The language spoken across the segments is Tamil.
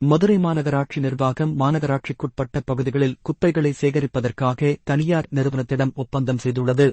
மதுரை மாநகராட்சி நிர்வாகம் மாநகராட்சிக்குட்பட்ட பகுதிகளில் குப்பைகளை சேகரிப்பதற்காக தனியார் நிறுவனத்திடம் ஒப்பந்தம் செய்துள்ளது.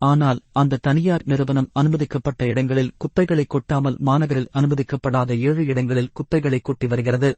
ஆனால் அந்த தனியார் நிறுவனம் அனுமதிக்கப்பட்ட இடங்களில் குப்பைகளை கொட்டாமல் மாநகரில் அனுமதிக்கப்படாத 7 இடங்களில் குப்பைகளை கொட்டி வருகிறது.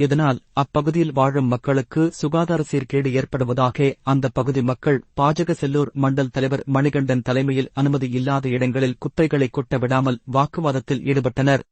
இதனால் அப்பகுதியில் வாழும் மக்களுக்கு சுகாதார சீர்கேடு ஏற்படுவதாக அந்த பகுதி மக்கள் பாஜக செல்லூர் மண்டல் தலைவர் மணிகண்டன் தலைமையில் அனுமதி இல்லாத இடங்களில் குப்பைகளை கொட்ட விடாமல் வாக்குவாதத்தில் ஈடுபட்டனர்.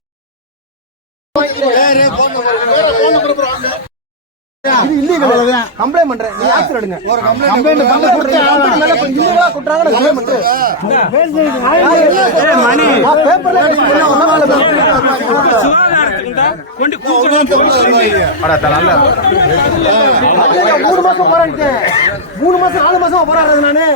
மூணு மாசம் 4 மாசமா போராடுறது நானு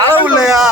அளவு இல்லையா?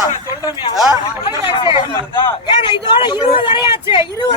இதோட 20 வரையாச்சு. 20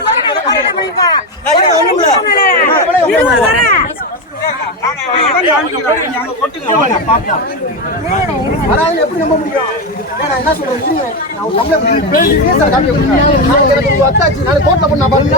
வரை எப்படி நம்ப முடியும்? என்ன சொல்றேன், கோர்ட்ல பண்ண பாருங்க.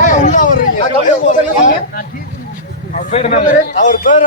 அவர் பேர்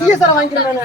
சிஎஸ்ஆர் வாங்கிக்கிறேன்.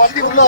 வண்டி உள்ள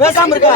பேசாம இருக்கா?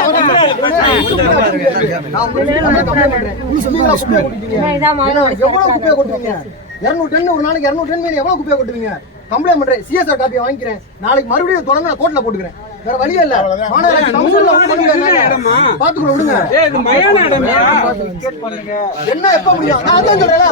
200 டன் ஒரு நாளைக்கு 200 டன் எவ்வளவு குப்பையை கொட்டுவீங்க? கம்ப்ளைண்ட் பண்றேன், சிஎஸ்ஆர் காப்பியை வாங்கிக்கிறேன். நாளைக்கு மறுபடியும் தொடர்ந்து நான் கோர்ட்ல போட்டுக்கிறேன். வேற வழியே இல்ல. மாநகராட்சி கவுன்சிலர்ல பாத்துக்கணும் விடுங்க. என்ன எப்ப முடியும்? நான் அதான் சொல்றேன்.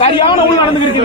சரியான உள்ள நடந்துருக்கு.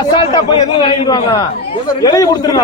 அசால்ட்டா போய் எதுவும் வாங்கிடுவாங்க. எழுதி கொடுத்துருங்க.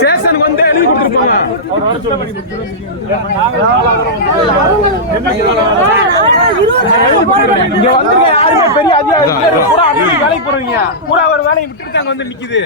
சேஷன் வந்து எழுதி கொடுத்துருப்பாங்க. இங்க வந்துருங்க. யாருமே பெரிய அதிகாரி பூரா வேலைக்கு போறவங்க பூரா ஒரு வேலையை விட்டுட்டு அங்க வந்து நிக்குது.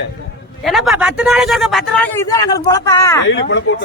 என்னப்பா 10 நாளைக்கு இருக்க 10 நாளைக்கு இதுதான் எங்களுக்கு பொழப்பா? டெய்லி பொழப்பு போட்டு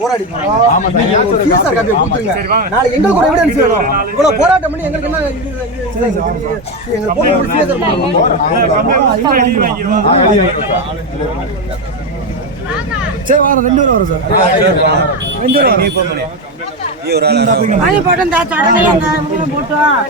போராடி நாளைக்கு எங்களுக்கு ஒரு எவிடன்ஸ் வேணும். இவ்வளவு போராட்டம் பண்ணி எங்களுக்கு என்ன சரி வாரம் 2 வரும் சார். 2 மணி போட்டு போட்டோம்.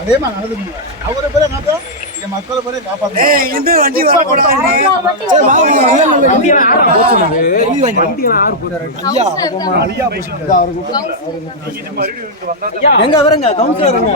அதே மாதிரி அவரை பேர மக்களை பேர காப்பாற்ற வண்டி எங்க வருங்க கவுன்சிலருங்க.